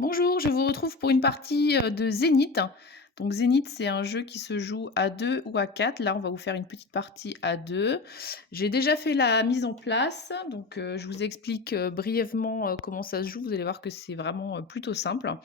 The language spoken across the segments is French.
Bonjour, je vous retrouve pour une partie de Zénith. Donc Zénith, c'est un jeu qui se joue à 2 ou à 4. Là, on va vous faire une petite partie à 2. J'ai déjà fait la mise en place, donc je vous explique brièvement comment ça se joue. Vous allez voir que c'est vraiment plutôt simple.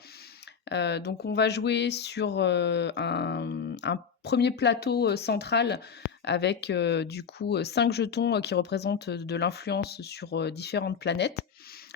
Donc on va jouer sur un premier plateau central avec du coup 5 jetons qui représentent de l'influence sur différentes planètes.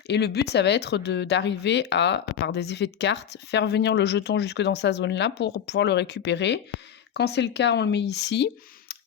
Et le but, ça va être d'arriver à, par des effets de cartes, faire venir le jeton jusque dans sa zone là pour pouvoir le récupérer. Quand c'est le cas, on le met ici.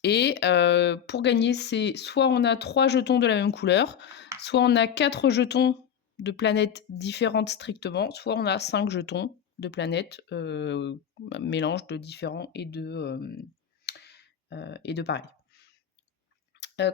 Et pour gagner, c'est soit on a 3 jetons de la même couleur, soit on a 4 jetons de planètes différentes strictement, soit on a 5 jetons de planètes, mélange de différents et de pareil.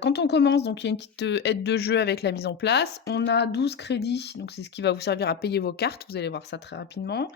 Quand on commence, donc il y a une petite aide de jeu avec la mise en place. On a 12 crédits, donc c'est ce qui va vous servir à payer vos cartes. Vous allez voir ça très rapidement.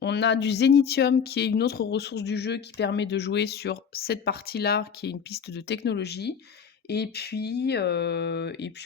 On a du Zénithium, qui est une autre ressource du jeu qui permet de jouer sur cette partie-là, qui est une piste de technologie. Et puis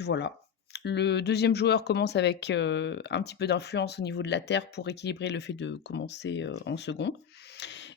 voilà. Le deuxième joueur commence avec un petit peu d'influence au niveau de la Terre pour équilibrer le fait de commencer en second.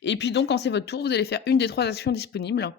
Et puis donc, quand c'est votre tour, vous allez faire une des 3 actions disponibles.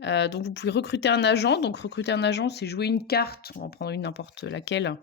Donc vous pouvez recruter un agent. Donc recruter un agent, c'est jouer une carte, on va en prendre une n'importe laquelle.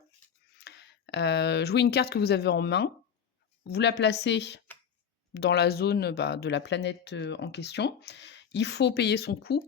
Jouer une carte que vous avez en main, vous la placez dans la zone de la planète en question. Il faut payer son coût,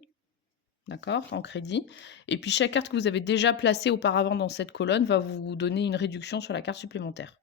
d'accord, en crédit. Et puis chaque carte que vous avez déjà placée auparavant dans cette colonne va vous donner une réduction sur la carte supplémentaire,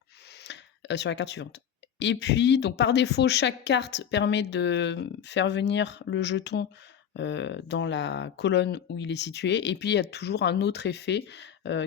sur la carte suivante. Et puis, donc par défaut, chaque carte permet de faire venir le jeton dans la colonne où il est situé. Et puis, il y a toujours un autre effet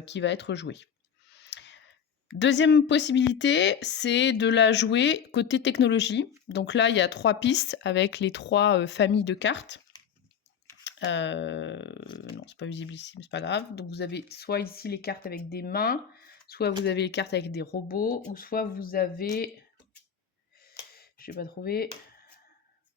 qui va être joué. Deuxième possibilité, c'est de la jouer côté technologie. Donc là, il y a 3 pistes avec les 3 familles de cartes. Non, c'est pas visible ici, mais c'est pas grave. Donc vous avez soit ici les cartes avec des mains, soit vous avez les cartes avec des robots, ou soit vous avez... Je vais pas trouver...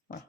Voilà.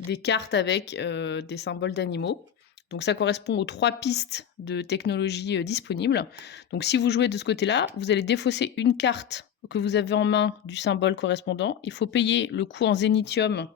Des cartes avec des symboles d'animaux. Donc ça correspond aux 3 pistes de technologie disponibles. Donc si vous jouez de ce côté-là, vous allez défausser une carte que vous avez en main du symbole correspondant. Il faut payer le coût en zénithium,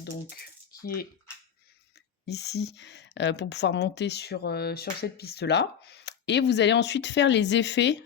donc qui est ici, pour pouvoir monter sur cette piste-là. Et vous allez ensuite faire les effets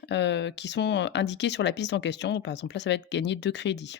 qui sont indiqués sur la piste en question. Donc, par exemple, là, ça va être gagner 2 crédits.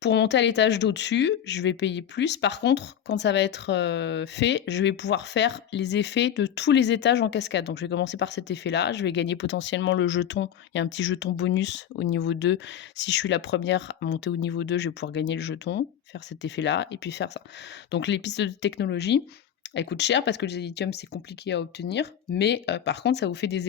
Pour monter à l'étage d'au-dessus, je vais payer plus. Par contre, quand ça va être fait, je vais pouvoir faire les effets de tous les étages en cascade. Donc je vais commencer par cet effet-là. Je vais gagner potentiellement le jeton. Il y a un petit jeton bonus au niveau 2. Si je suis la première à monter au niveau 2, je vais pouvoir gagner le jeton, faire cet effet-là, et puis faire ça. Donc les pistes de technologie, elles coûtent cher parce que le zénithium, c'est compliqué à obtenir. Mais par contre, ça vous fait des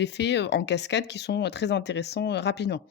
effets en cascade qui sont très intéressants rapidement.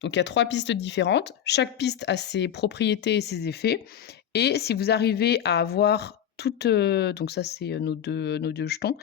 Donc il y a 3 pistes différentes. Chaque piste a ses propriétés et ses effets. Et si vous arrivez à avoir toutes... donc ça, c'est nos deux jetons.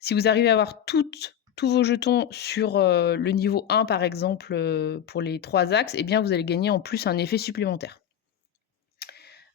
Si vous arrivez à avoir tous vos jetons sur le niveau 1, par exemple, pour les 3 axes, eh bien, vous allez gagner en plus un effet supplémentaire.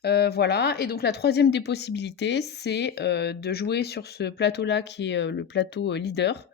Voilà. Et donc la troisième des possibilités, c'est de jouer sur ce plateau-là qui est le plateau leader.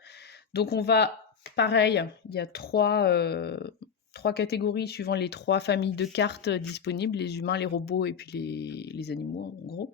Donc on va... Pareil, il y a 3 catégories suivant les 3 familles de cartes disponibles, les humains, les robots et puis les animaux en gros.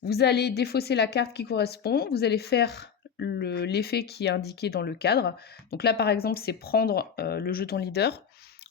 Vous allez défausser la carte qui correspond, vous allez faire l'effet qui est indiqué dans le cadre. Donc là par exemple c'est prendre le jeton leader.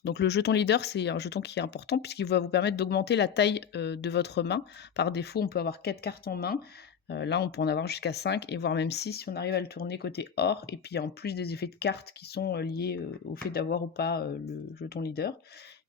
Donc le jeton leader c'est un jeton qui est important puisqu'il va vous permettre d'augmenter la taille de votre main. Par défaut on peut avoir 4 cartes en main. Là, on peut en avoir jusqu'à 5 et voire même 6 si on arrive à le tourner côté or. Et puis en plus des effets de cartes qui sont liés au fait d'avoir ou pas le jeton leader.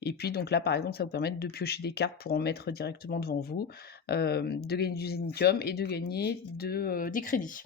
Et puis donc là, par exemple, ça vous permet de piocher des cartes pour en mettre directement devant vous, de gagner du zénithium et de gagner des crédits.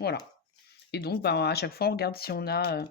Voilà. Et donc, à chaque fois, on regarde si on a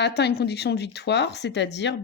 atteint une condition de victoire, c'est-à-dire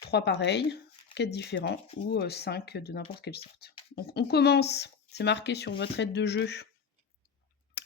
3 pareils, 4 différents ou 5 de n'importe quelle sorte. Donc on commence, c'est marqué sur votre aide de jeu,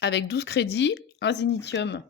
avec 12 crédits, un zénithium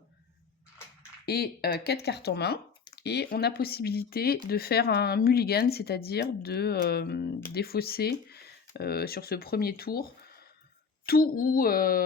et 4 cartes en main. Et on a possibilité de faire un mulligan, c'est-à-dire de défausser sur ce premier tour tout ou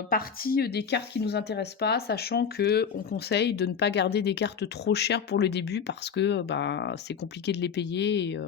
partie des cartes qui nous intéressent pas, sachant qu'on conseille de ne pas garder des cartes trop chères pour le début parce que bah, c'est compliqué de les payer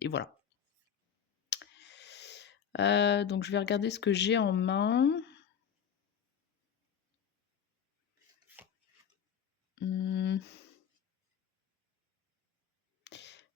et voilà. Donc je vais regarder ce que j'ai en main.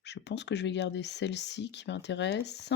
Je pense que je vais garder celle-ci qui m'intéresse.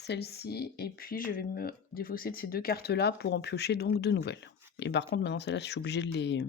Celle-ci, et puis je vais me défausser de ces deux cartes-là pour en piocher donc de nouvelles. Et par contre, maintenant, celle-là, je suis obligée de les...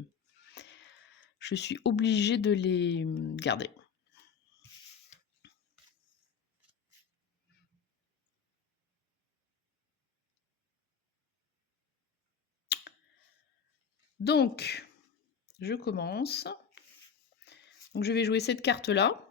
Je suis obligée de les garder. Donc, je commence. Donc, je vais jouer cette carte-là,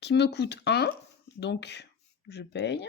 qui me coûte 1. Donc, je paye.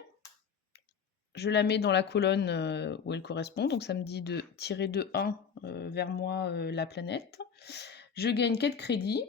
Je la mets dans la colonne où elle correspond. Donc, ça me dit de tirer de 1 vers moi la planète. Je gagne 4 crédits.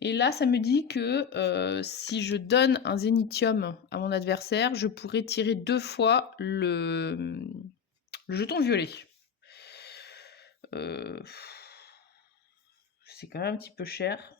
Et là, ça me dit que si je donne un zénithium à mon adversaire, je pourrais tirer 2 fois le jeton violet. C'est quand même un petit peu cher.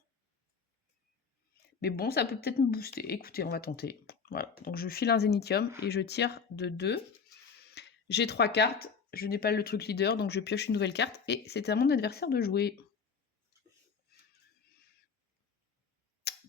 Mais bon, ça peut peut-être me booster. Écoutez, on va tenter. Voilà. Donc je file un zénithium et je tire de 2. J'ai 3 cartes. Je n'ai pas le truc leader, donc je pioche une nouvelle carte. Et c'est à mon adversaire de jouer.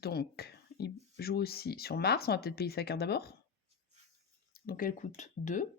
Donc, il joue aussi sur Mars. On va peut-être payer sa carte d'abord. Donc elle coûte 2.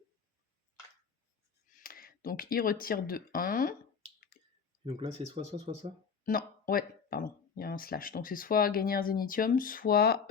Donc il retire de 1. Donc là, c'est soit ça, soit ça? Non, ouais, pardon, il y a un slash. Donc c'est soit gagner un zénithium, soit...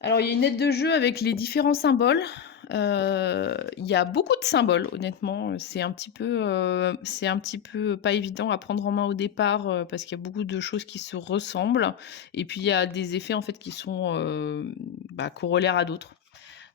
Alors il y a une aide de jeu avec les différents symboles. Il y a beaucoup de symboles, honnêtement. C'est un petit peu pas évident à prendre en main au départ parce qu'il y a beaucoup de choses qui se ressemblent. Et puis il y a des effets en fait qui sont corollaires à d'autres.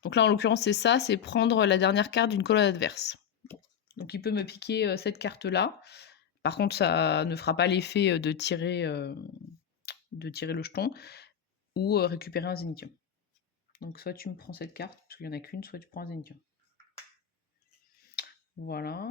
Donc là en l'occurrence c'est ça, c'est prendre la dernière carte d'une colonne adverse. Donc il peut me piquer cette carte-là. Par contre, ça ne fera pas l'effet de tirer le jeton ou récupérer un zénithium. Donc soit tu me prends cette carte, parce qu'il n'y en a qu'une, soit tu prends un zénithium. Voilà.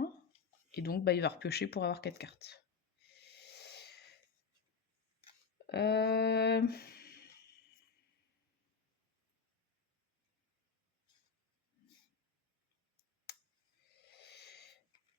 Et donc, il va repiocher pour avoir 4 cartes.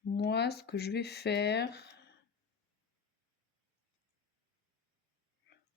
Moi, ce que je vais faire...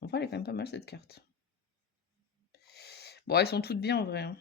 Enfin, elle est quand même pas mal, cette carte. Bon, elles sont toutes bien, en vrai. Hein.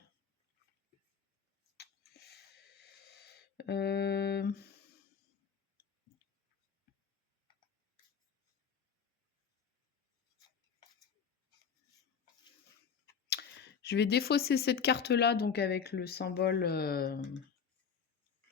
Je vais défausser cette carte-là, donc avec le symbole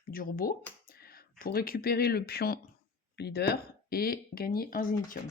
du robot, pour récupérer le pion leader et gagner un zénithium.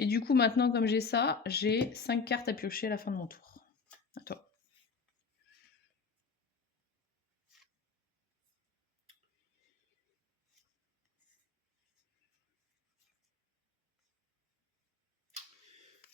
Et du coup, maintenant, comme j'ai ça, j'ai 5 cartes à piocher à la fin de mon tour. À toi.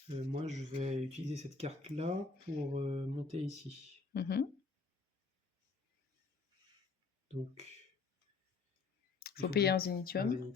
Moi, je vais utiliser cette carte-là pour monter ici. Donc, il faut payer un zénithium.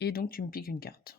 Et donc, tu me piques une carte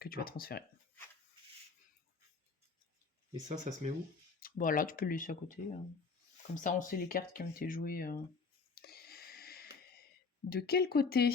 que tu vas transférer. Et ça se met où? Voilà, tu peux le laisser à côté. Comme ça, on sait les cartes qui ont été jouées. De quel côté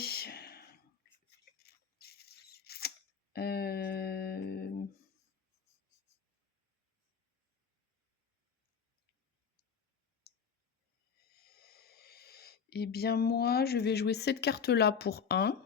Eh bien, moi, je vais jouer cette carte-là pour 1.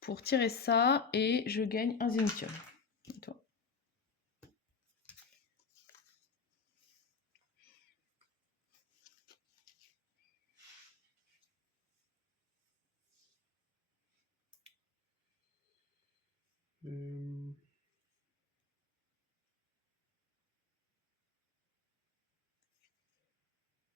Pour tirer ça, et je gagne un zénithium. Et toi? Moi,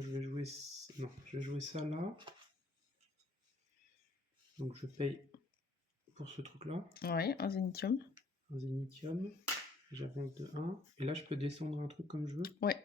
je vais jouer... Non, je vais jouer ça là. Donc, je paye pour ce truc-là. Ouais, un zénithium. Un zénithium. J'avance de 1. Et là, je peux descendre un truc comme je veux. Ouais.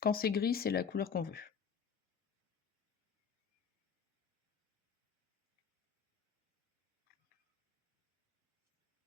Quand c'est gris, c'est la couleur qu'on veut.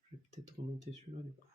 Je vais peut-être remonter celui-là, du coup.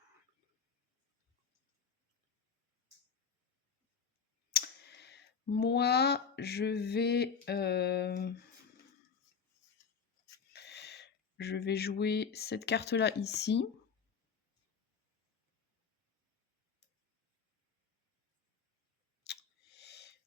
Moi, je vais jouer cette carte-là ici.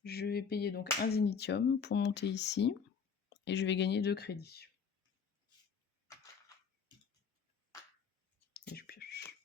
Je vais payer donc un zénithium pour monter ici. Et je vais gagner 2 crédits. Et je pioche.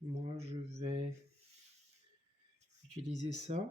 Moi, je vais utiliser ça.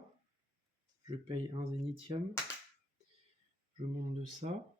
Je paye un zénithium. Je monte de ça.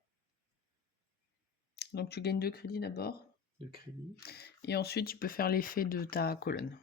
Donc tu gagnes 2 crédits d'abord. De crédit. Et ensuite, tu peux faire l'effet de ta colonne.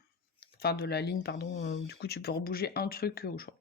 Enfin, de la ligne, pardon. Du coup, tu peux rebouger un truc au choix.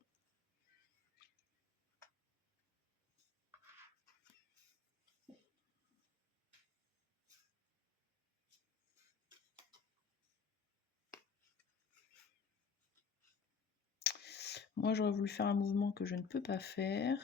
Moi, j'aurais voulu faire un mouvement que je ne peux pas faire.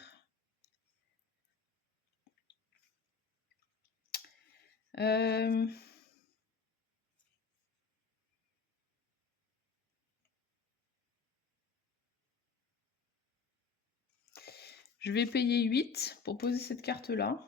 Je vais payer 8 pour poser cette carte-là.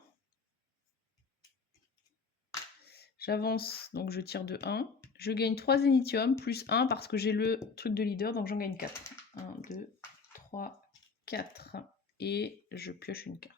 J'avance, donc je tire de 1. Je gagne 3 zénithium plus 1 parce que j'ai le truc de leader, donc j'en gagne 4. 1, 2, 3, 4. Et je pioche une carte.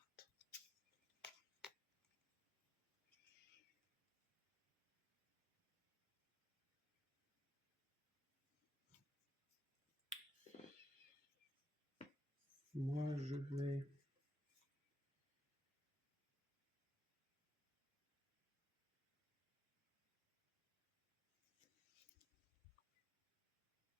Moi, je vais...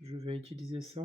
Je vais utiliser ça.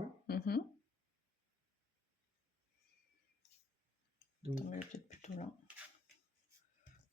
Donc, on va peut-être plutôt là.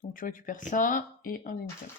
Donc tu récupères ça et un zénithium.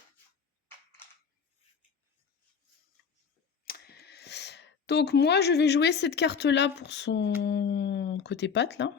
Donc moi, je vais jouer cette carte-là pour son côté patte, là.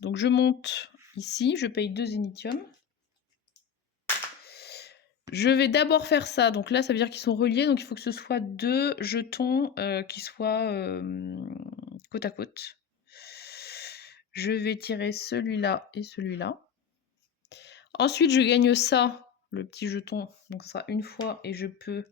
Donc je monte ici, je paye 2 zénithium. Je vais d'abord faire ça. Donc là, ça veut dire qu'ils sont reliés. Donc il faut que ce soit 2 jetons qui soient côte à côte. Je vais tirer celui-là et celui-là. Ensuite, je gagne ça, le petit jeton. Donc ça sera une fois et je peux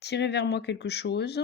tirer vers moi quelque chose.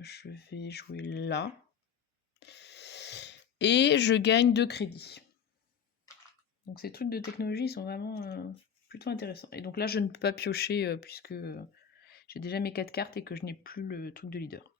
Je vais jouer là. Et je gagne 2 crédits. Donc ces trucs de technologie, ils sont vraiment plutôt intéressants. Et donc là, je ne peux pas piocher puisque j'ai déjà mes 4 cartes et que je n'ai plus le truc de leader.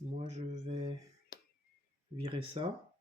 Moi, je vais virer ça.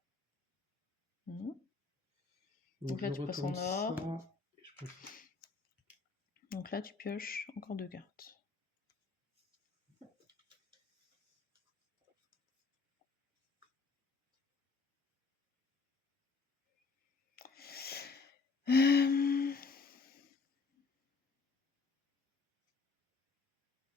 Donc là, je tu passes retourne en or. ça. Et je passe... Donc là, tu pioches encore 2 cartes.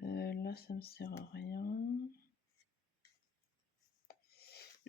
Là, ça me sert à rien.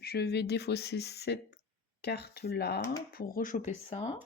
Je vais défausser cette carte-là pour rechoper ça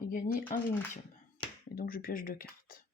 et gagner un zénithium. Et donc, je pioche 2 cartes.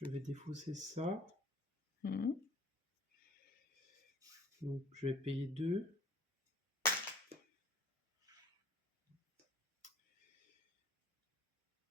je vais défausser ça. Mmh. Donc je vais payer 2.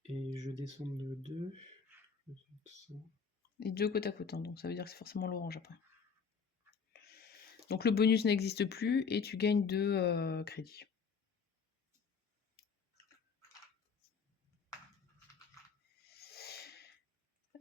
Et je descends de 2. Les deux côte à côte, hein, donc ça veut dire que c'est forcément l'orange après. Donc le bonus n'existe plus et tu gagnes 2 crédits.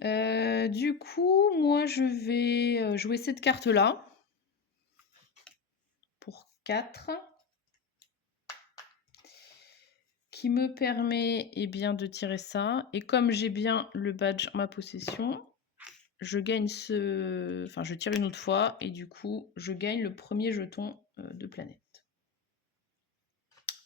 Du coup, moi je vais jouer cette carte-là pour 4. Qui me permet de tirer ça. Et comme j'ai bien le badge en ma possession, je gagne Enfin, je tire une autre fois et du coup, je gagne le premier jeton de planète.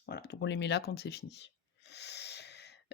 Voilà, donc on les met là quand c'est fini.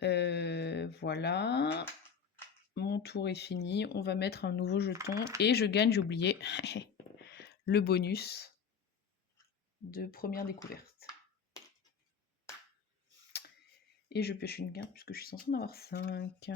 Voilà. Mon tour est fini. On va mettre un nouveau jeton et je gagne, j'ai oublié, le bonus de première découverte. Et je pioche une carte puisque je suis censée en avoir 5.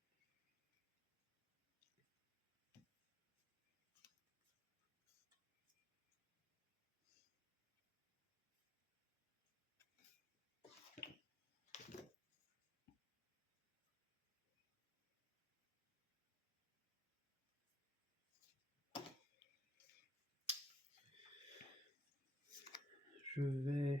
Je vais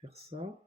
faire ça.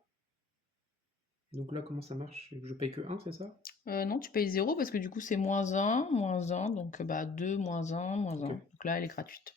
Et donc là, comment ça marche? Je paye que 1, c'est ça? Non, tu payes 0 parce que du coup c'est -1, donc 2, -1, -1. Ok. Donc là elle est gratuite.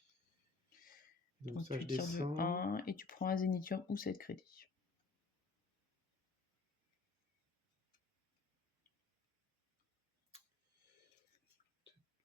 Donc Donc ça, je tu tires de descends. 1 et tu prends un zénithium ou 7 crédits.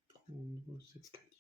Prendre 7 crédits.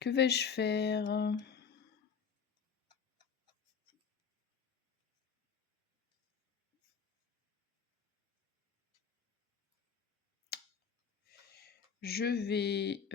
Que vais-je faire? Je vais...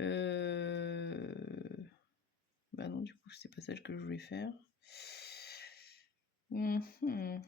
Bah non, du coup, c'est pas ça que je voulais faire. Mhm.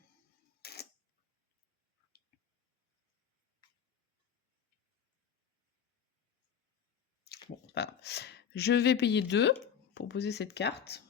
Bon, voilà. Je vais payer 2 pour poser cette carte.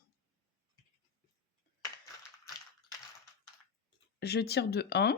Je tire de 1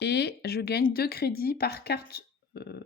et je gagne 2 crédits par carte,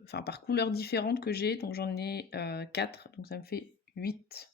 enfin par couleur différente que j'ai. Donc j'en ai 4, donc ça me fait 8.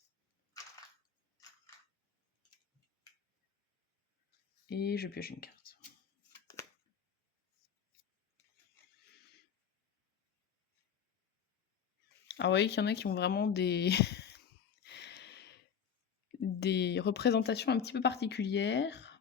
Et je pioche une carte. Ah oui, il y en a qui ont vraiment des des représentations un petit peu particulières.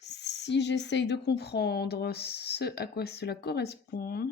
Si j'essaye de comprendre ce à quoi cela correspond.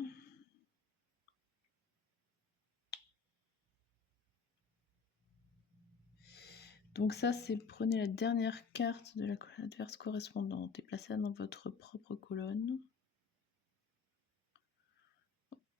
Donc ça, c'est prenez la dernière carte de la colonne adverse correspondante et placez-la dans votre propre colonne.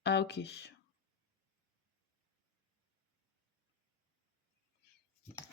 Ah ok.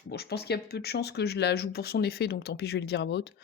Bon, je pense qu'il y a peu de chances que je la joue pour son effet, donc tant pis, je vais le dire à voix haute.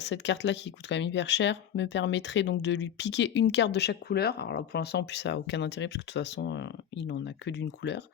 Cette carte-là, qui coûte quand même hyper cher, me permettrait donc de lui piquer une carte de chaque couleur. Alors là, pour l'instant, en plus, ça n'a aucun intérêt, parce que de toute façon, il n'en a que d'une couleur.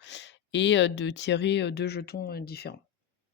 Et de tirer 2 jetons différents.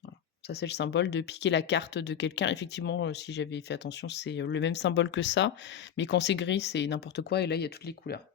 Voilà. Ça, c'est le symbole de piquer la carte de quelqu'un. Effectivement, si j'avais fait attention, c'est le même symbole que ça, mais quand c'est gris, c'est n'importe quoi, et là, il y a toutes les couleurs.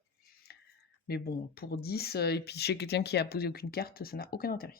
Mais bon, pour 10, et puis chez quelqu'un qui a posé aucune carte, ça n'a aucun intérêt.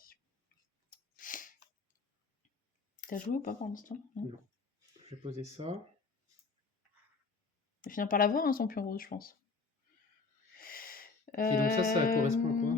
T'as joué ou pas pour l'instant? Non. Je vais poser ça. Je vais finir par l'avoir, hein, son pion rose, je pense. Et donc ça correspond à quoi?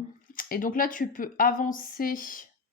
Et donc là, tu peux avancer,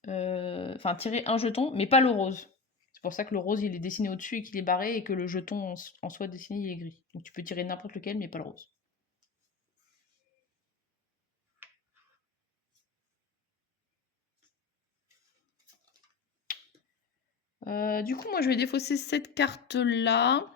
enfin tirer un jeton, mais pas le rose. C'est pour ça que le rose, il est dessiné au-dessus et qu'il est barré, et que le jeton en soi dessiné, il est gris. Donc tu peux tirer n'importe lequel, mais pas le rose. Du coup, moi, je vais défausser cette carte-là.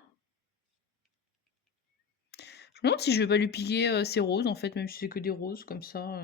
Je me demande si je vais pas lui piquer ses roses, en fait, même si c'est que des roses, comme ça.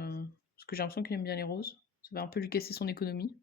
Parce que j'ai l'impression qu'il aime bien les roses. Ça va un peu lui casser son économie.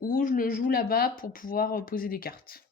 Ou je le joue là-bas pour pouvoir poser des cartes.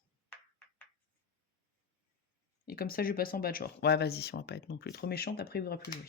Et comme ça, je passe en bas de genre. Ouais, vas-y, on va pas être non plus trop méchante, après il voudra plus jouer.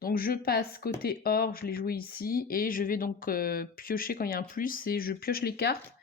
Donc je passe côté or, je l'ai joué ici, et je vais donc piocher quand il y a un plus, et je pioche les cartes,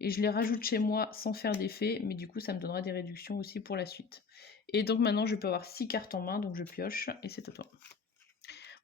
et je les rajoute chez moi sans faire d'effet, mais du coup ça me donnera des réductions aussi pour la suite. Et donc maintenant je peux avoir 6 cartes en main, donc je pioche, et c'est à toi. Vous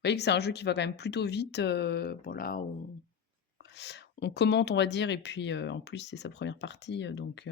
voyez que c'est un jeu qui va quand même plutôt vite, bon là on commente on va dire, et puis en plus c'est sa première partie, donc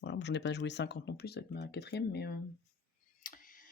voilà, j'en ai pas joué 50 non plus, ça va être ma quatrième, mais...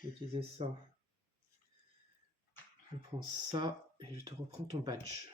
Je vais utiliser ça. Je prends ça et je te reprends ton badge.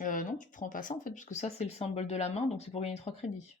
Non, tu prends pas ça en fait, parce que ça c'est le symbole de la main, donc c'est pour gagner 3 crédits.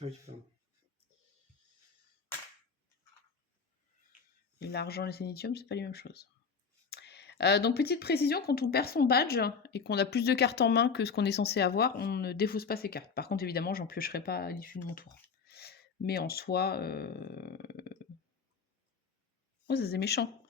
Ah oui, pardon. Et l'argent, le sénitium, c'est pas les mêmes choses. Donc petite précision, quand on perd son badge et qu'on a plus de cartes en main que ce qu'on est censé avoir, on ne défausse pas ses cartes. Par contre, évidemment, j'en piocherai pas à l'issue de mon tour. Mais en soi... Oh, ça c'est méchant.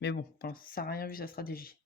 Mais bon, ça sert à rien vu sa stratégie.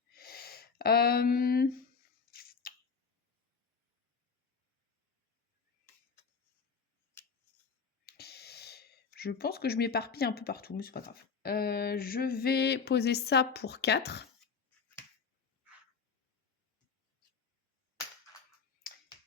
Je pense que je m'éparpille un peu partout, mais c'est pas grave. Je vais poser ça pour 4.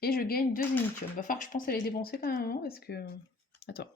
Et je gagne 2 initiums. Va falloir que je pense à les dépenser quand même un moment, parce que... À toi.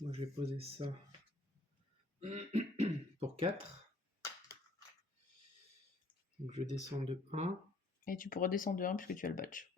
Moi, je vais poser ça pour 4. Donc, je descends de 1. Et tu pourras descendre de 1 puisque tu as le badge.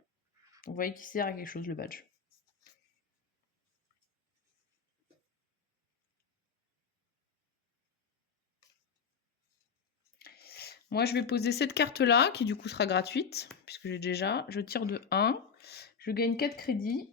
Donc, vous voyez qu'il sert à quelque chose, le badge. Moi, je vais poser cette carte-là, qui du coup sera gratuite, puisque j'ai déjà. Je tire de 1. Je gagne 4 crédits.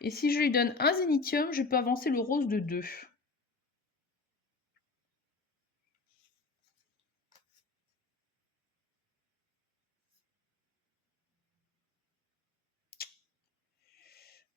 Et si je lui donne un zénitium, je peux avancer le rose de 2.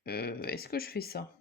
Est-ce que je fais ça?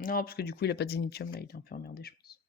Non, parce que du coup, il a pas de zénitium, là, il est un peu emmerdé, je pense.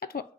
À toi.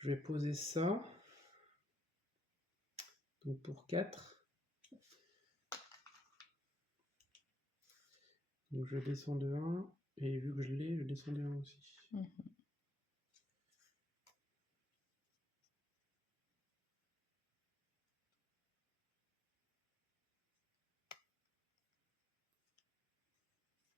Je vais poser ça. Donc, pour 4. Donc, je descends de 1. Et vu que je l'ai, je descends de 1 aussi.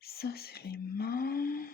Ça, c'est les mains.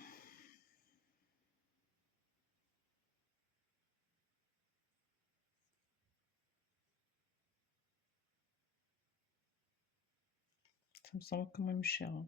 Ça me semble quand même cher. Hein.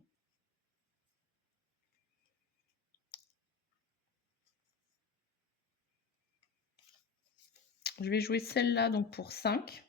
Je vais jouer celle-là donc pour 5.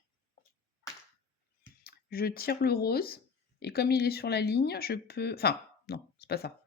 Je tire le rose. Et comme il est sur la ligne, je peux... Enfin, non, c'est pas ça.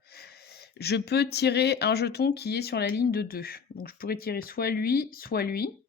Je peux tirer un jeton qui est sur la ligne de 2. Donc je pourrais tirer soit lui, soit lui.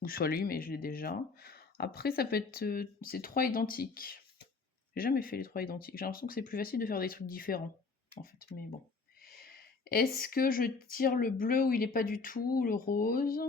Ou soit lui, mais je l'ai déjà. Après, ça peut être... c'est 3 identiques. J'ai jamais fait les 3 identiques. J'ai l'impression que c'est plus facile de faire des trucs différents. En fait, mais bon. Est-ce que je tire le bleu où il n'est pas du tout, le rose?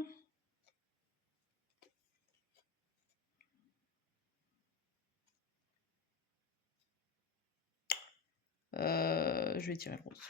Je vais tirer le rose.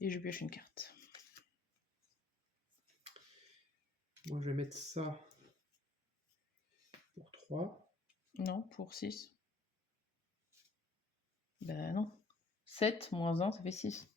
Et je pioche une carte. Moi, je vais mettre ça pour 3. Non, pour 6. Ben non. 7 moins 1, ça fait 6.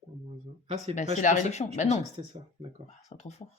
Pourquoi moins 1? Ah, c'est Bah, ah, c'est je la pensais, réduction. je Bah pensais non. que c'était ça. D'accord. Bah, c'est trop fort.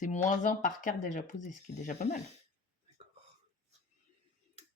C'est -1 par carte déjà posée, ce qui est déjà pas mal. D'accord.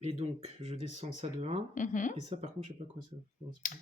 Et donc, je descends ça de 1. Mhm. Et ça, par contre, je sais pas quoi ça correspond.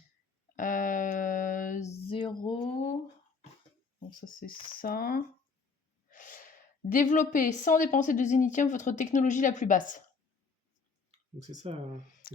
0. Donc ça, c'est ça. Développer sans dépenser de zénithium votre technologie la plus basse. Donc c'est ça.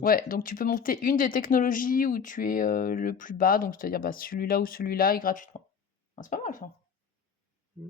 Ouais, donc tu peux monter une des technologies où tu es le plus bas, donc c'est-à-dire bah, celui-là ou celui-là et gratuitement. Ah, c'est pas mal ça. Mm.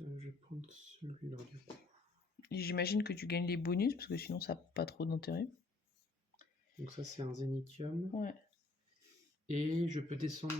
Je vais prendre celui-là du coup. J'imagine que tu gagnes les bonus parce que sinon ça n'a pas trop d'intérêt. Donc ça c'est un zénithium. Ouais. Et je peux descendre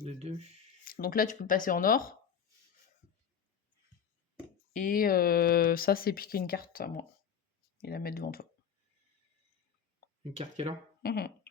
de 2. Donc là tu peux passer en or. Et ça c'est piquer une carte à moi. Et la mettre devant toi. Une carte quelle heure?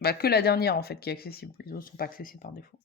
Bah que la dernière en fait qui est accessible. Les autres sont pas accessibles par défaut.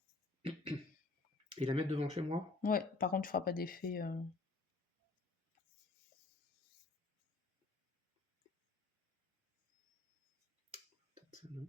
Et la mettre devant chez moi? Ouais, par contre tu feras pas d'effet. Peut-être ça non.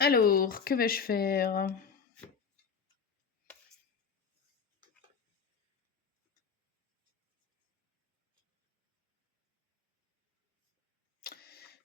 Alors, que vais-je faire?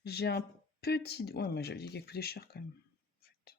J'ai un petit... Ouais, moi j'avais dit qu'elle coûtait cher quand même. En fait.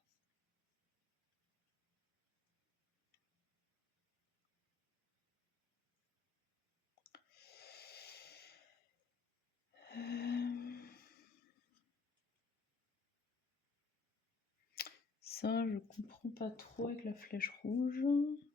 Ça, je comprends pas trop avec la flèche rouge.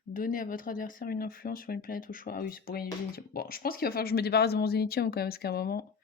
Donnez à votre adversaire une influence sur une planète au choix. Ah oui, c'est pour gagner du zénithium. Bon, je pense qu'il va falloir que je me débarrasse de mon zénithium quand même, parce qu'à un moment,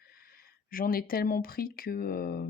j'en ai tellement pris que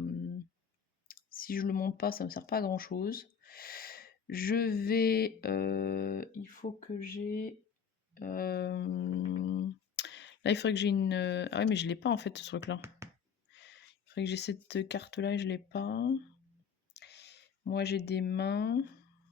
si je le monte pas, ça me sert pas à grand chose. Je vais... il faut que j'ai... Là, il faudrait que j'ai une... Ah oui, mais je l'ai pas en fait, ce truc-là. Il faudrait que j'ai cette carte-là et je l'ai pas. Moi, j'ai des mains.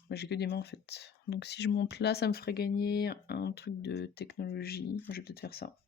Moi, j'ai que des mains en fait. Donc, si je monte là, ça me ferait gagner un truc de technologie. Je vais peut-être faire ça.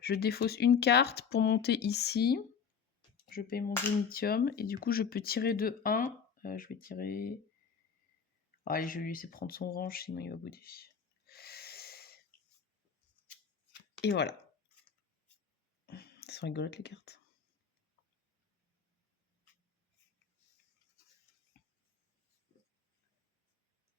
Je défausse une carte pour monter ici. Je paye mon zénithium. Et du coup, je peux tirer de 1. Je vais tirer... Allez, je vais lui laisser prendre son range, sinon il va bouder. Et voilà. Elles sont rigolotes les cartes.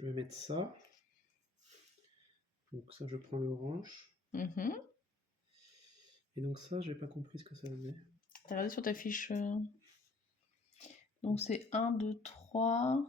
Je vais mettre ça. Donc ça, je prends l'orange. Et donc ça, j'ai pas compris ce que ça faisait. T'as regardé sur ta fiche Donc c'est 1, 2, 3.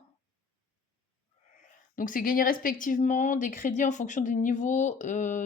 Donc c'est gagner respectivement des crédits en fonction des niveaux,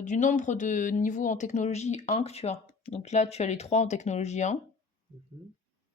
du nombre de niveaux en technologie 1 que tu as. Donc là, tu as les 3 en technologie 1.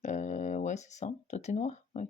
Ouais, c'est ça. Toi, t'es noir? Ouais.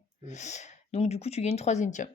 Donc du coup, tu gagnes 3 zénithium.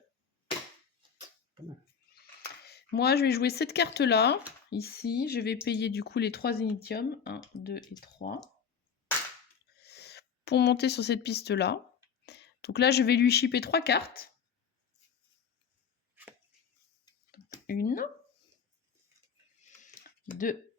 Moi, je vais jouer cette carte-là, ici. Je vais payer du coup les 3 zénithium. 1, 2 et 3. Pour monter sur cette piste-là. Donc là, je vais lui shipper 3 cartes. 1, 2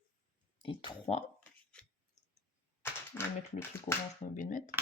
et 3. On va mettre le truc orange qu'on a oublié de mettre.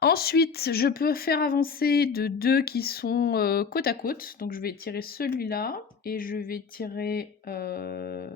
Ensuite, je peux faire avancer de 2 qui sont côte à côte. Donc je vais tirer celui-là et je vais tirer... Je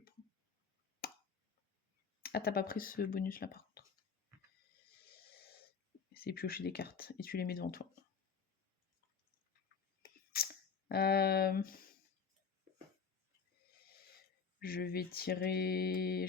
prends. Ah, t'as pas pris ce bonus-là par contre. C'est piocher des cartes et tu les mets devant toi. Je vais tirer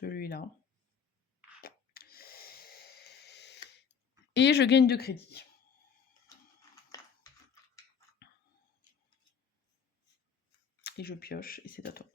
celui-là. Et je gagne 2 crédits. Et je pioche et c'est à toi.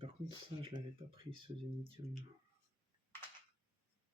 Par contre, ça, je l'avais pas pris, ce zénithium.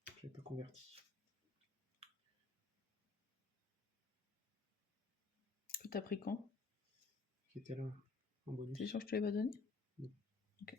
Je l'avais pas converti. Que t'as pris quand? Qui était là, en bonus. T'es sûr que je te l'ai pas donné? Non. Ok.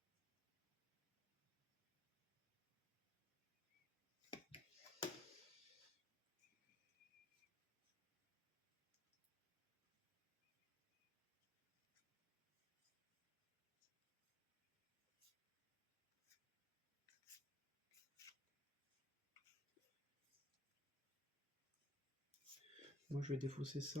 Moi, je vais défausser ça.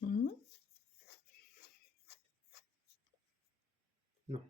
Mhm. Non.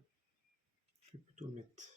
Je vais plutôt le mettre.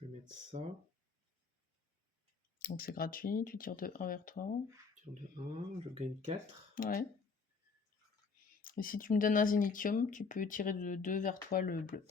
Je vais mettre ça. Donc c'est gratuit, tu tires de 1 vers toi. Tire de 1, je gagne 4. Ouais. Et si tu me donnes un zénithium, tu peux tirer de 2 vers toi le bleu.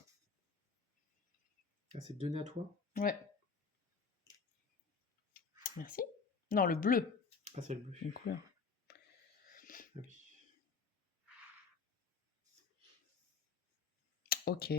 Ah, c'est 2 nez à toi? Ouais. Merci. Non, le bleu. Ah, c'est le bleu. Une couleur. Ah oui. Ok.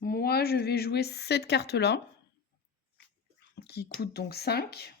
Moi, je vais jouer cette carte-là, qui coûte donc 5.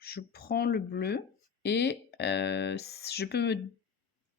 Je prends le bleu et je peux me,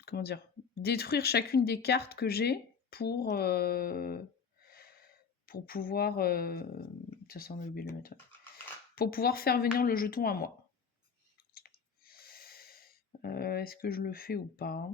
comment dire, détruire chacune des cartes que j'ai pour pouvoir... ça, on a oublié de le mettre. Ouais. Pour pouvoir faire venir le jeton à moi. Est-ce que je le fais ou pas?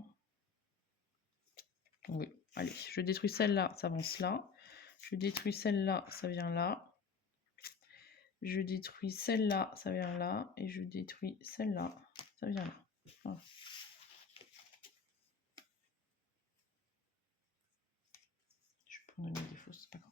Oui. Allez, je détruis celle-là, ça avance là. Je détruis celle-là, ça vient là. Je détruis celle-là, ça vient là. Et je détruis celle-là, ça vient là. Voilà. Je vais prendre une défaut, c'est pas grave.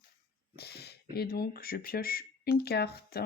Et donc, je pioche une carte.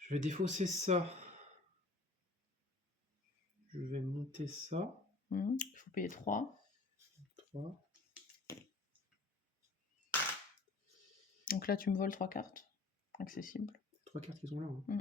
Je vais défausser ça. Je vais monter ça. Il faut payer 3. 3. Donc là, tu me voles 3 cartes. Accessible. 3 cartes qui sont là. Hein.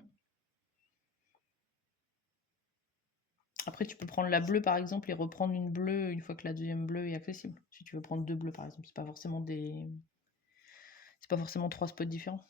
Après, tu peux prendre la bleue, par exemple, et reprendre une bleue une fois que la deuxième bleue est accessible. Si tu veux prendre 2 bleus, par exemple. C'est pas forcément c'est pas forcément 3 spots différents.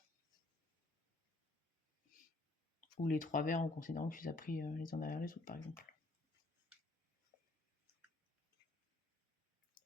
Ou les 3 verts en considérant que tu les as pris les uns derrière les autres, par exemple.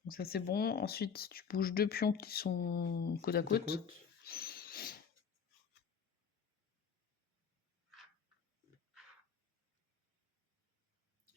Donc ça, c'est bon. Ensuite, tu bouges 2 pions qui sont côte à côte.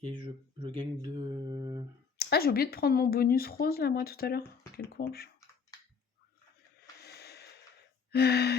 Et je gagne 2... Ah, j'ai oublié de prendre mon bonus rose, là, moi, tout à l'heure. Quelle courge.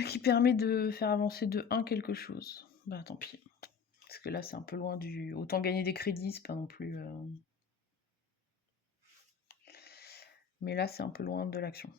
Qui permet de faire avancer de 1 quelque chose. Bah, tant pis. Parce que là, c'est un peu loin du... Autant gagner des crédits, c'est pas non plus... Mais là, c'est un peu loin de l'action.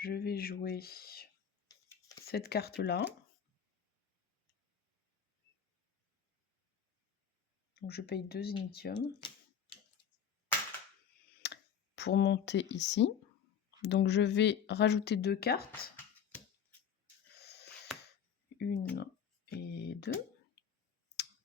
Je vais jouer cette carte-là. Donc, je paye 2 initiums pour monter ici. Donc, je vais rajouter 2 cartes. 1 et 2.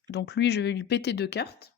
Donc, lui, je vais lui péter 2 cartes.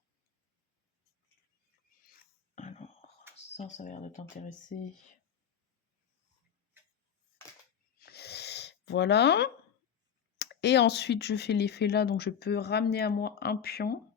Alors, ça a l'air de t'intéresser. Voilà. Et ensuite, je fais l'effet là, donc je peux ramener à moi un pion.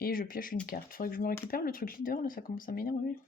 Et je pioche une carte. Faudrait que je me récupère le truc leader, là, ça commence à m'énerver.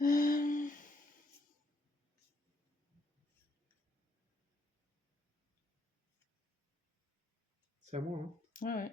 C'est à moi, hein. Ouais, ouais.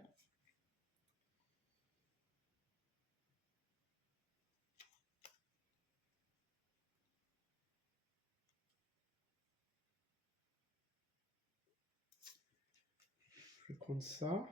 Je vais prendre ça.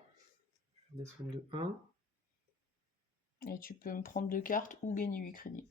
Je vais descendre de 1. Et tu peux me prendre 2 cartes ou gagner 8 crédits.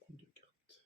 Prendre 2 cartes.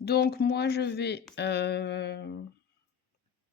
Donc moi je vais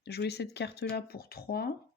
jouer cette carte-là pour 3.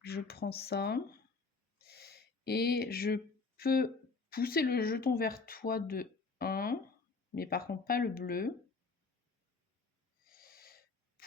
Je prends ça. Et je peux pousser le jeton vers toi de 1, mais par contre pas le bleu,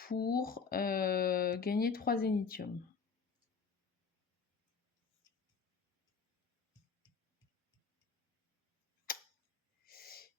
pour gagner 3 zénithium.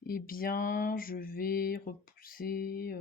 Eh bien, je vais repousser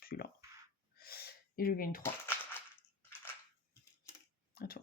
celui-là. Et je gagne 3. À toi.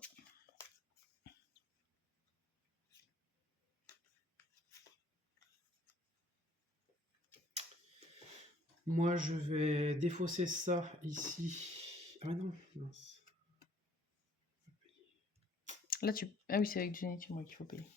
Moi, je vais défausser ça ici. Ah non, mince. Là, tu... Ah oui, c'est avec du zénithium qu'il faut payer.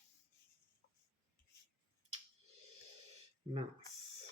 Mince.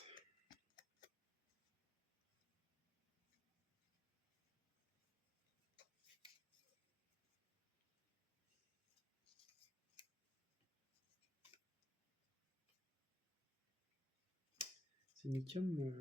Zénithium.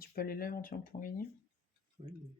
Tu peux aller là éventuellement pour gagner. Oui, mais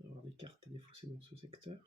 il va y avoir des cartes à défausser dans ce secteur.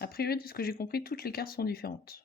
A priori, de ce que j'ai compris, toutes les cartes sont différentes.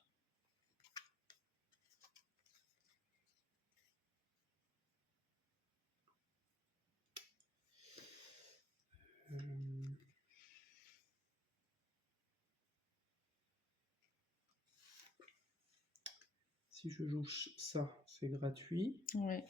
Si je joue ça, c'est gratuit. Ouais.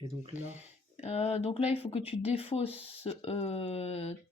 Et donc là, il faut que tu défausses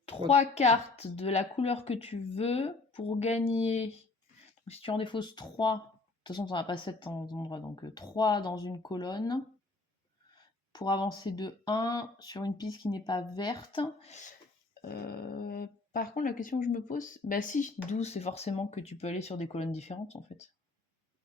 3 cartes de la couleur que tu veux pour gagner. Donc, si tu en défausses 3, de toute façon, tu n'en as pas 7 dans ton endroit, donc 3 dans une colonne pour avancer de 1 sur une piste qui n'est pas verte. Par contre, la question que je me pose, bah si, 12, c'est forcément que tu peux aller sur des colonnes différentes en fait.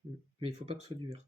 mais il faut pas que ce soit du vert.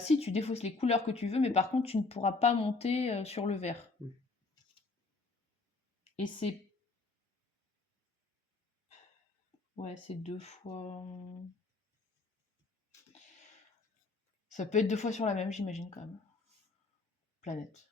Si, tu défausses les couleurs que tu veux, mais par contre, tu ne pourras pas monter sur le vert. Et c'est... Ouais, c'est 2 fois... Ça peut être 2 fois sur la même, j'imagine, quand même. Planète.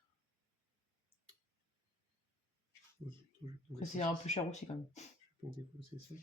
Oui, c'est un peu cher aussi, quand même. Je vais défausser ça.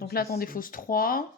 Donc là, t'en défausses 3.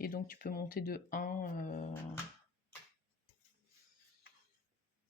Et donc, tu peux monter de 1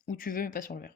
où tu veux, mais pas sur le vert.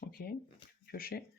Ok, tu peux piocher.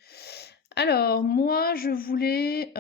Alors, moi, je voulais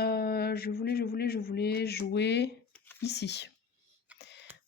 jouer ici.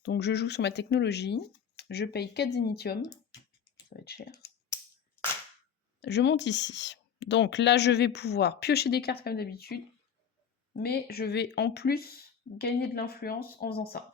Donc, je joue sur ma technologie. Je paye 4 zénithium. Ça va être cher. Je monte ici. Donc là, je vais pouvoir piocher des cartes comme d'habitude. Mais je vais en plus gagner de l'influence en faisant ça.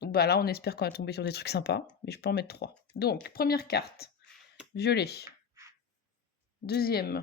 Donc bah là, on espère qu'on va tomber sur des trucs sympas. Mais je peux en mettre 3. Donc, première carte. Violet. Deuxième.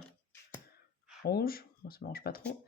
Rouge. Bon, ça ne m'arrange pas trop.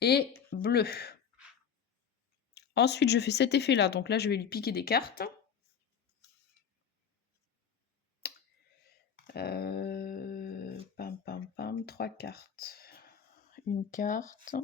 Et bleu. Ensuite, je fais cet effet-là. Donc là, je vais lui piquer des cartes. Pam, pam, pam. 3 cartes. Une carte.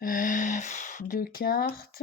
2 cartes.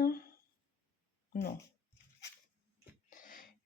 Non.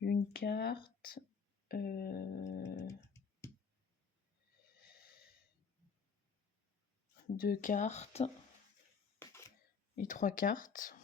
Une carte. 2 cartes. Et 3 cartes.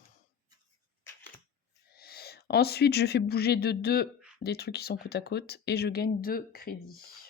Ensuite, je fais bouger de 2 des trucs qui sont côte à côte. Et je gagne 2 crédits.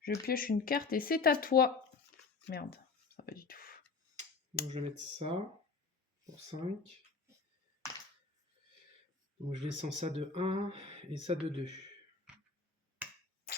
Je pioche une carte et c'est à toi. Merde, ça va pas du tout. Donc je vais mettre ça pour 5. Donc je descends ça de 1 et ça de 2.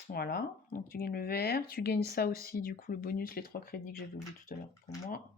Voilà, donc tu gagnes le vert. Tu gagnes ça aussi, du coup, le bonus, les 3 crédits que j'avais oublié tout à l'heure pour moi.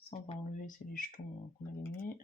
Ça, on va enlever, c'est les jetons qu'on a gagnés.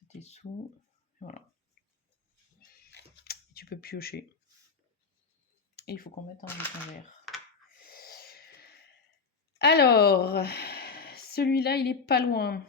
C'était sous. Voilà. Tu peux piocher. Et il faut qu'on mette un jeton vert. Alors, celui-là, il est pas loin.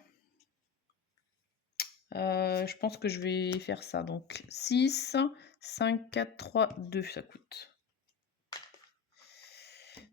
Je pense que je vais faire ça. Donc 6, 5, 4, 3, 2, ça coûte.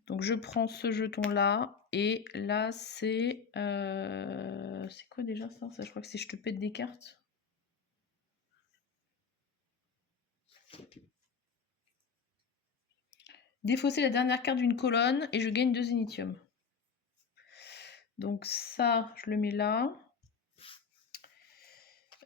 Donc je prends ce jeton-là. Et là, c'est... c'est quoi déjà ça? Ça, je crois que c'est je te pète des cartes. Défausser la dernière carte d'une colonne et je gagne 2 zénithium. Donc ça, je le mets là.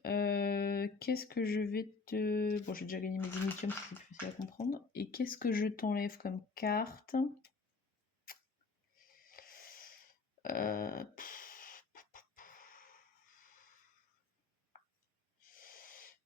Qu'est-ce que je vais te... Bon, j'ai déjà gagné mes zénithium, c'est plus facile à comprendre. Et qu'est-ce que je t'enlève comme carte?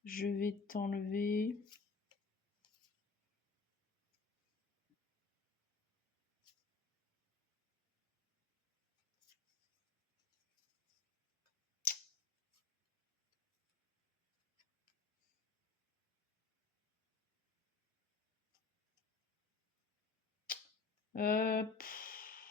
Je vais t'enlever...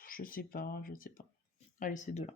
je sais pas, je sais pas. Allez, ces deux-là.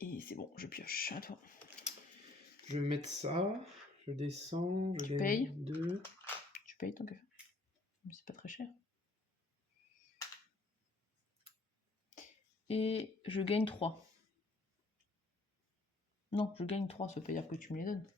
Et c'est bon, je pioche. À toi. Je vais mettre ça. Je descends. Je Tu payes 2. Tu payes ton café. C'est pas très cher. Et je gagne 3. Non, je gagne 3, ça veut pas dire que tu me les donnes.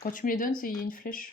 Quand tu me les donnes, il y a une flèche.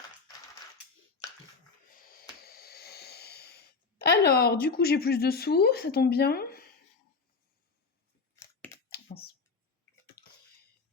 Alors, du coup, j'ai plus de sous, ça tombe bien.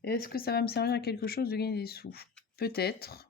Est-ce que ça va me servir à quelque chose de gagner des sous? Peut-être.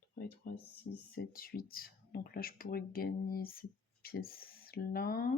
3 et 3, 6, 7, 8. Donc là, je pourrais gagner cette pièce-là.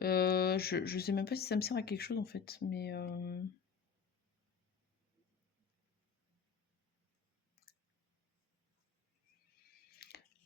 Je sais même pas si ça me sert à quelque chose en fait, mais...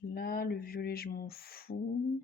Là, le violet, je m'en fous.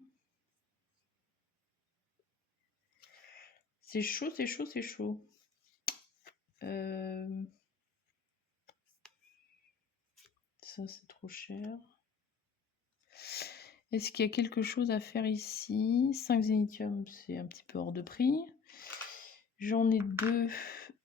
C'est chaud, c'est chaud, c'est chaud. Ça, c'est trop cher. Est-ce qu'il y a quelque chose à faire ici? 5 zénithium, c'est un petit peu hors de prix. J'en ai 2.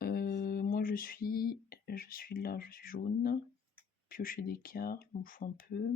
Moi, je suis là, je suis jaune. Piocher des cartes, je m'en fous un peu.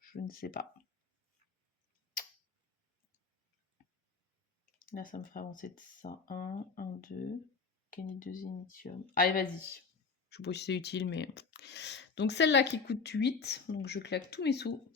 Je ne sais pas. Là, ça me ferait avancer de ça. 1, 1, 2. Gagner 2 zénithium. Allez, vas-y. Je sais pas si c'est utile, mais... Donc, celle-là qui coûte 8. Donc, je claque tous mes sous.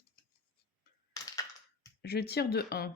Je tire de 1.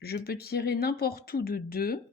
Je peux tirer n'importe où de 2.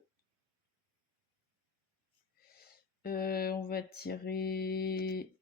On va tirer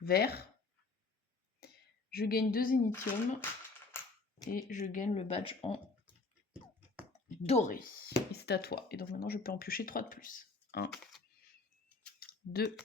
vert. Je gagne 2 zénithium et je gagne le badge en doré. Et c'est à toi. Et donc maintenant, je peux en piocher 3 de plus. 1, 2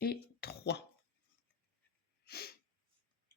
et 3.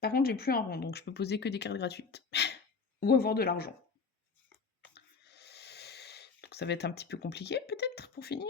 Par contre, j'ai plus un rond, donc je peux poser que des cartes gratuites. Ou avoir de l'argent. Donc ça va être un petit peu compliqué, peut-être, pour finir.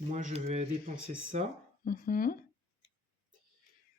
Moi, je vais dépenser ça. Mhm.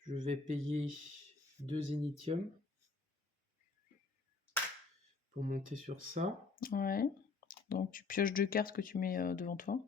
Je vais payer 2 zénithium pour monter sur ça. Ouais. Donc tu pioches 2 cartes que tu mets devant toi.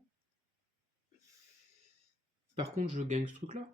Par contre, je gagne ce truc-là.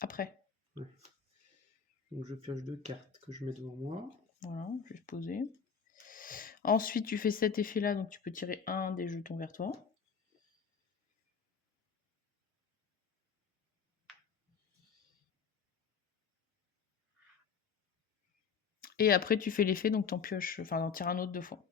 Après. Ouais. Donc je pioche 2 cartes que je mets devant moi. Voilà, juste poser. Ensuite, tu fais cet effet-là, donc tu peux tirer un des jetons vers toi. Et après, tu fais l'effet, donc t'en pioches, enfin, t'en tires un autre 2 fois.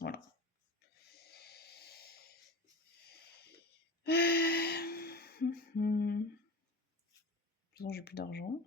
Voilà. De toute façon, j'ai plus d'argent.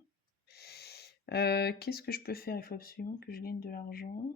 Qu'est-ce que je peux faire? Il faut absolument que je gagne de l'argent.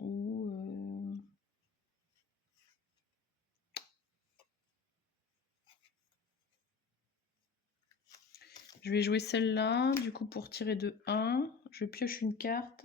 Ou... Je vais jouer celle-là, du coup pour tirer de 1, je pioche une carte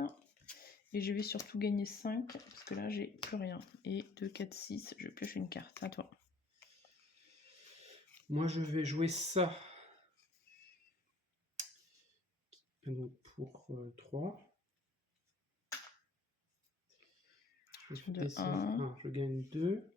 et je vais surtout gagner 5 parce que là j'ai plus rien. Et 2, 4, 6, je pioche une carte, à toi. Moi, je vais jouer ça. Donc pour 3. Je De descends 1. 1, je gagne 2.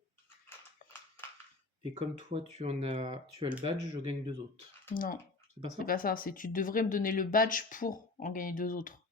Et comme toi, tu as le badge, je gagne 2 autres. Non, C'est pas c'est ça? pas ça, c'est tu devrais me donner le badge pour en gagner 2 autres.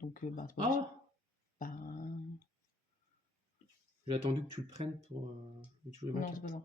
Donc bah c'est pas possible. Ah! Bah J'ai attendu que tu le prennes pour jouer ma non, c'est carte. pas ça.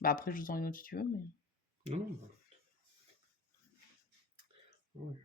Bah après je vous en ai une autre si tu veux, mais... Non, non, bah. Ouais.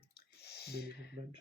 Donner le badge.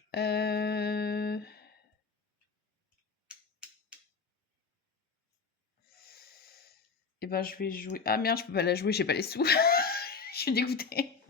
Et ben je vais jouer... Ah merde, je peux pas la jouer, j'ai pas les sous. Je suis dégoûtée.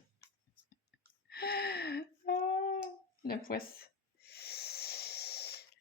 Ah, la poisse.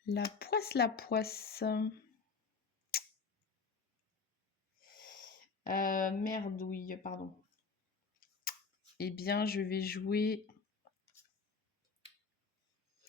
La poisse, la poisse. Merdouille, pardon. Eh bien, je vais jouer...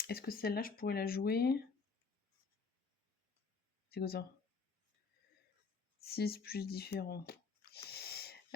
Est-ce que celle-là, je pourrais la jouer? C'est quoi ça? 6 plus différents.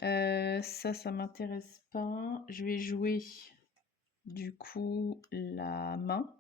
Ça m'intéresse pas. Je vais jouer, du coup, la main.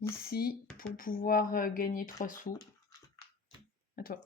Ici, pour pouvoir gagner 3 sous. À toi.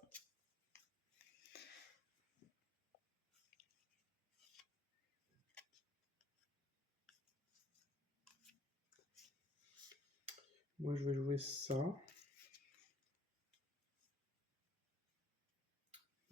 Moi, je vais jouer ça.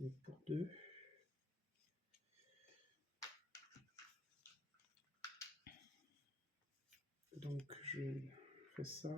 Et pour 2. Donc, je fais ça.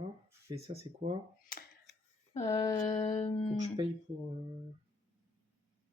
Et ça, c'est quoi? Faut que je paye pour...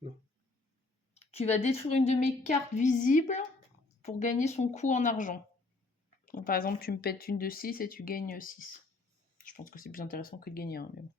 Non. Tu vas détruire une de mes cartes visibles pour gagner son coût en argent. Donc, par exemple, tu me pètes une de 6 et tu gagnes 6. Je pense que c'est plus intéressant que de gagner un. Mais bon.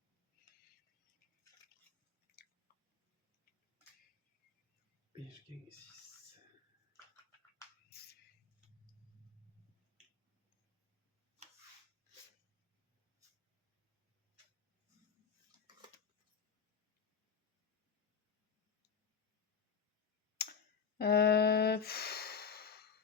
Et je gagne 6.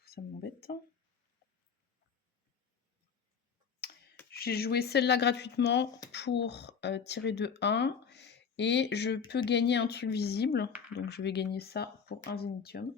Ça m'embête. J'ai joué celle-là gratuitement pour tirer de 1. Et je peux gagner un truc visible. Donc je vais gagner ça pour un zénithium.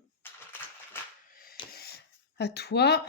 À toi.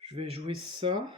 Je vais jouer ça.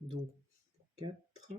Donc, 4.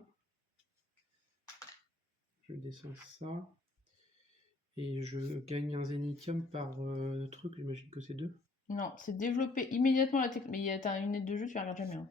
Je descends ça. Et je gagne un zénithium par truc, j'imagine que c'est 2. Non, c'est développer immédiatement la technologie. Mais t'as une aide de jeu, tu la regardes jamais. Hein.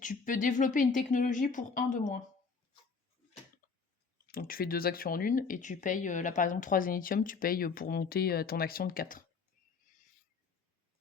Tu peux développer une technologie pour un de moins. Donc tu fais 2 actions en une et tu payes, là par exemple 3 zénithium, tu payes pour monter ton action de 4.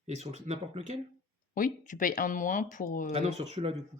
Et sur n'importe lequel? Oui, tu payes un de moins pour. Ah non, sur celui-là du coup.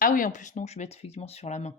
Ah oui, en plus, non, je suis bête, effectivement, c'est sur la main.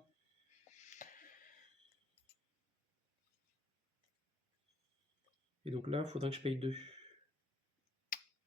Et donc là, il faudrait que je paye 2.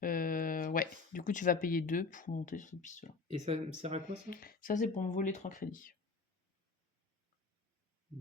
Ouais, du coup, tu vas payer 2 pour monter sur cette piste-là. Et ça me sert à quoi ça? Ça, c'est pour me voler 3 crédits. Je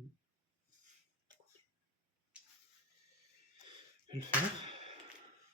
vais le faire.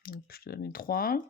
Donc, je te donne les 3.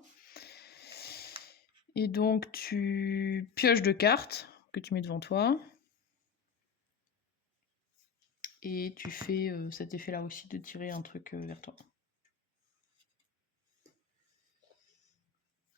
Et donc, tu pioches 2 cartes que tu mets devant toi. Et tu fais cet effet-là aussi de tirer un truc vers toi.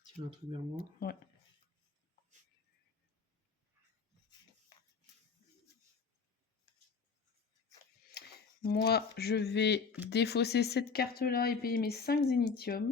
Tirer un truc vers moi? Ouais. Moi, je vais défausser cette carte-là et payer mes 5 zénithium.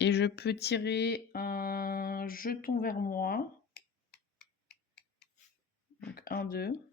Et je peux tirer un jeton vers moi. Donc 1, 2.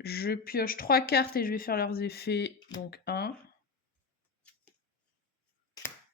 Je pioche 3 cartes et je vais faire leurs effets. Donc 1,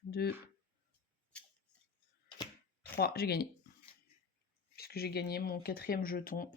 2, 3. J'ai gagné. Puisque j'ai gagné mon 4e jeton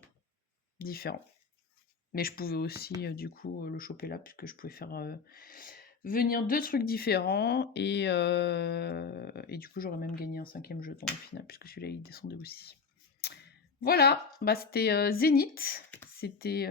différent. Mais je pouvais aussi du coup le choper là, puisque je pouvais faire venir 2 trucs différents. Et du coup j'aurais même gagné un 5e jeton au final, puisque celui-là il descendait aussi. Voilà, bah, c'était Zénith. C'était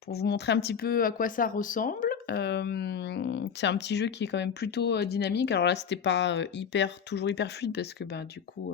pour vous montrer un petit peu à quoi ça ressemble. C'est un petit jeu qui est quand même plutôt dynamique. Alors là, c'était pas toujours hyper fluide parce que bah, du coup,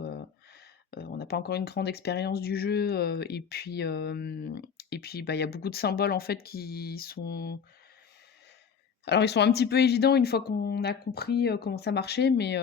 on n'a pas encore une grande expérience du jeu. Et puis, bah, il y a beaucoup de symboles en fait qui sont. Alors, ils sont un petit peu évidents une fois qu'on a compris comment ça marchait, mais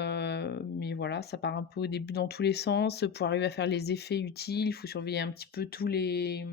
voilà, ça part un peu au début dans tous les sens. Pour arriver à faire les effets utiles, il faut surveiller un petit peu tous les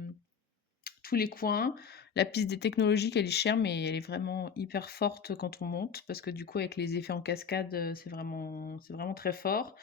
coins. La piste des technologies, elle est chère, mais elle est vraiment hyper forte quand on monte, parce que du coup, avec les effets en cascade, c'est vraiment très fort.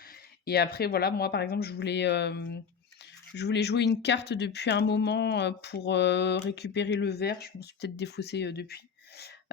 Et après, voilà, moi, par exemple, je voulais jouer une carte depuis un moment pour récupérer le vert. Je me suis peut-être défaussée depuis.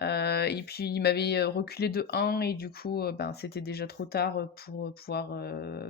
Et puis il m'avait reculé de 1 et du coup, ben, c'était déjà trop tard pour pouvoir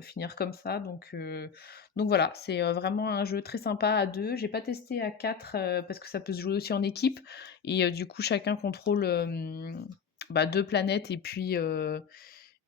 finir comme ça. Donc voilà, c'est vraiment un jeu très sympa à 2. J'ai pas testé à 4 parce que ça peut se jouer aussi en équipe. Et du coup, chacun contrôle 2 planètes et puis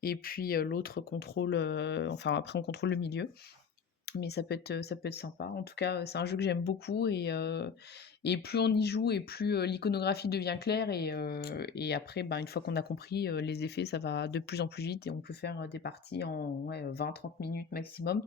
l'autre contrôle. Enfin, après, on contrôle le milieu. Mais ça peut être sympa. En tout cas, c'est un jeu que j'aime beaucoup et plus on y joue et plus l'iconographie devient claire et après, ben, une fois qu'on a compris les effets, ça va de plus en plus vite et on peut faire des parties en 20-30 minutes maximum.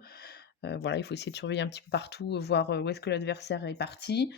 Voilà, il faut essayer de surveiller un petit peu partout, voir où est-ce que l'adversaire est parti.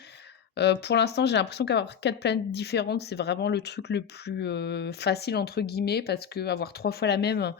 Pour l'instant, j'ai l'impression qu'avoir 4 planètes différentes, c'est vraiment le truc le plus facile entre guillemets parce qu'avoir 3 fois la même,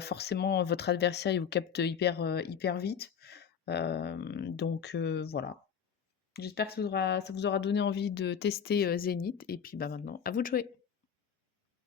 forcément votre adversaire il vous capte hyper vite. Donc voilà. J'espère que ça vous aura donné envie de tester Zénith et puis bah maintenant à vous de jouer.